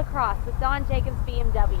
La Crosse with Don Jacobs BMW.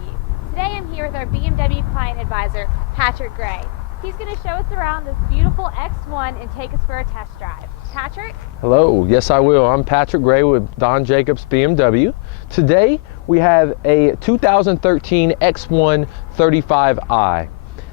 Today I'm here with our BMW client advisor, Patrick Gray. He's going to show us around this beautiful X1 and take us for a test drive. Patrick? Hello, yes I will. I'm Patrick Gray with Don Jacobs BMW. Today we have a 2013 X1 35i.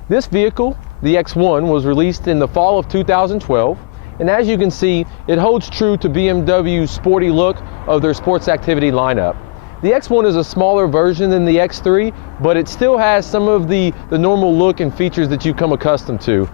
This vehicle, the X1, was released in the fall of 2012. And as you can see, it holds true to BMW's sporty look of their sports activity lineup. The X1 is a smaller version than the X3, but it still has some of the normal look and features that you've come accustomed to.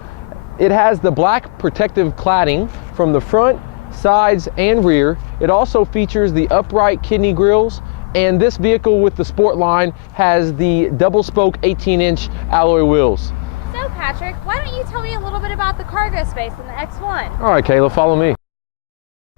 It has the black protective cladding from the front, sides, and rear. It also features the upright kidney grills, and this vehicle with the Sport line has the double spoke 18-inch alloy wheels. So Patrick, why don't you tell me a little bit about the cargo space in the X1? All right, Kayla, follow me.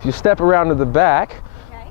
If you step around to the back,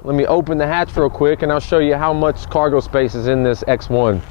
let me open the hatch real quick and I'll show you how much cargo space is in this X1.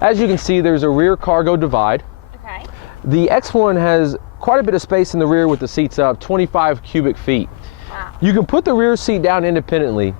As you can see, there's a rear cargo divide. Okay. The X1 has quite a bit of space in the rear with the seats up, 25 cubic feet. Wow. You can put the rear seat down independently.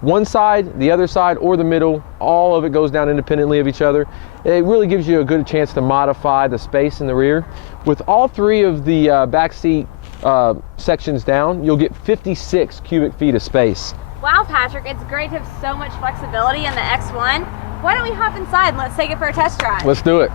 One side, the other side, or the middle, all of it goes down independently of each other. It really gives you a good chance to modify the space in the rear. With all three of the back seat sections down, you'll get 56 cubic feet of space. Wow, Patrick, it's great to have so much flexibility in the X1. Why don't we hop inside and let's take it for a test drive? Let's do it.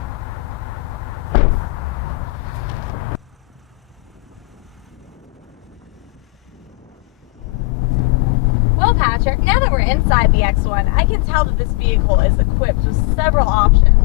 Well, Patrick, now that we're inside the X1, I can tell that this vehicle is equipped with several options.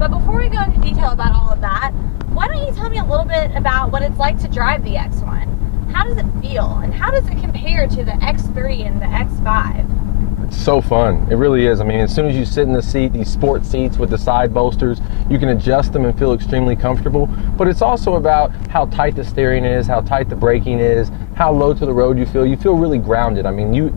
But before we go into detail about all of that, why don't you tell me a little bit about what it's like to drive the X1? How does it feel, and how does it compare to the X3 and the X5? It's so fun. It really is. I mean, as soon as you sit in the seat, these sport seats with the side bolsters, you can adjust them and feel extremely comfortable. But it's also about how tight the steering is, how tight the braking is, how low to the road you feel. You feel really grounded. I mean,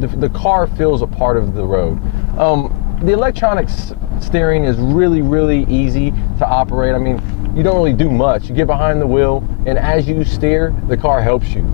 the car feels a part of the road. The electronic steering is really, really easy to operate. I mean, you don't really do much. You get behind the wheel, and as you steer, the car helps you.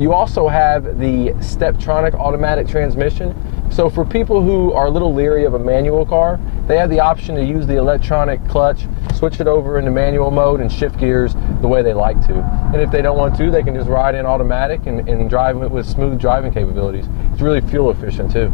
You also have the Steptronic automatic transmission. So for people who are a little leery of a manual car, they have the option to use the electronic clutch, switch it over into manual mode, and shift gears the way they like to. And if they don't want to, they can just ride in automatic and drive it with smooth driving capabilities. It's really fuel efficient too.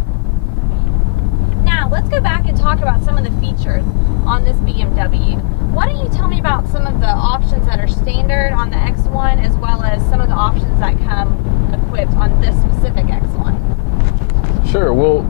Now, let's go back and talk about some of the features on this BMW. Why don't you tell me about some of the options that are standard on the X1 as well as some of the options that come equipped on this specific X1? Sure. Well,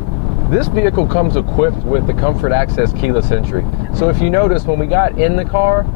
this vehicle comes equipped with the Comfort Access keyless entry. So if you notice, when we got in the car,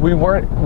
we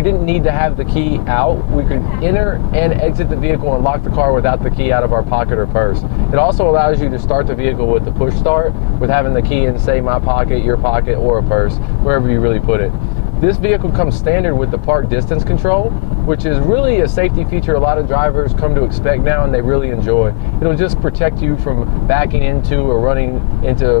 didn't need to have the key out. We could enter and exit the vehicle and lock the car without the key out of our pocket or purse. It also allows you to start the vehicle with the push start, with having the key in, say, my pocket, your pocket, or a purse, wherever you really put it. This vehicle comes standard with the park distance control, which is really a safety feature a lot of drivers come to expect now and they really enjoy. It'll just protect you from backing into or running into a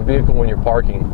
vehicle when you're parking.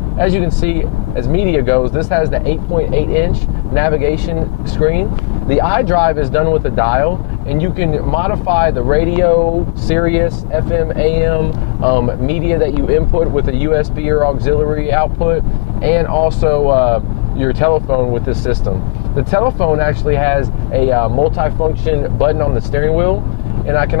As you can see, as media goes, this has the 8.8-inch navigation screen. The iDrive is done with a dial, and you can modify the radio, Sirius, FM, AM, media that you input with a USB or auxiliary output, and also your telephone with this system. The telephone actually has a multi-function button on the steering wheel, and I can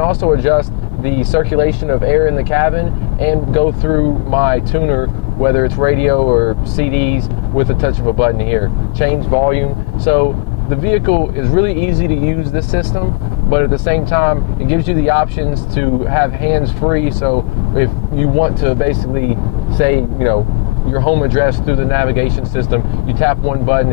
also adjust the circulation of air in the cabin and go through my tuner, whether it's radio or CDs, with a touch of a button here. Change volume. So the vehicle is really easy to use, this system, but at the same time, it gives you the options to have hands-free. So if you want to basically say, you know, your home address through the navigation system, you tap one button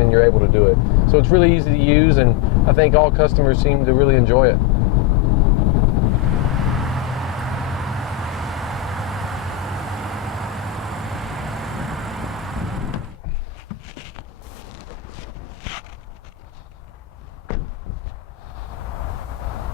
and you're able to do it. So it's really easy to use, and I think all customers seem to really enjoy it.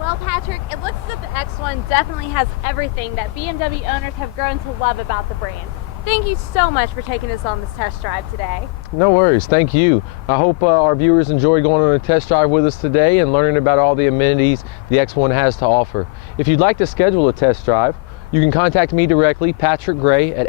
Well, Patrick, it looks as if the X1 definitely has everything that BMW owners have grown to love about the brand. Thank you so much for taking us on this test drive today. No worries, thank you. I hope our viewers enjoyed going on a test drive with us today and learning about all the amenities the X1 has to offer. If you'd like to schedule a test drive, You can contact me directly, Patrick Gray, at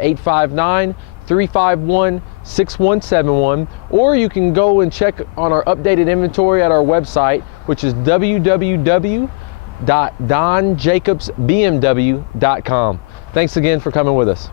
859-351-6171, or you can go and check on our updated inventory at our website, which is www.donjacobsbmw.com. Thanks again for coming with us.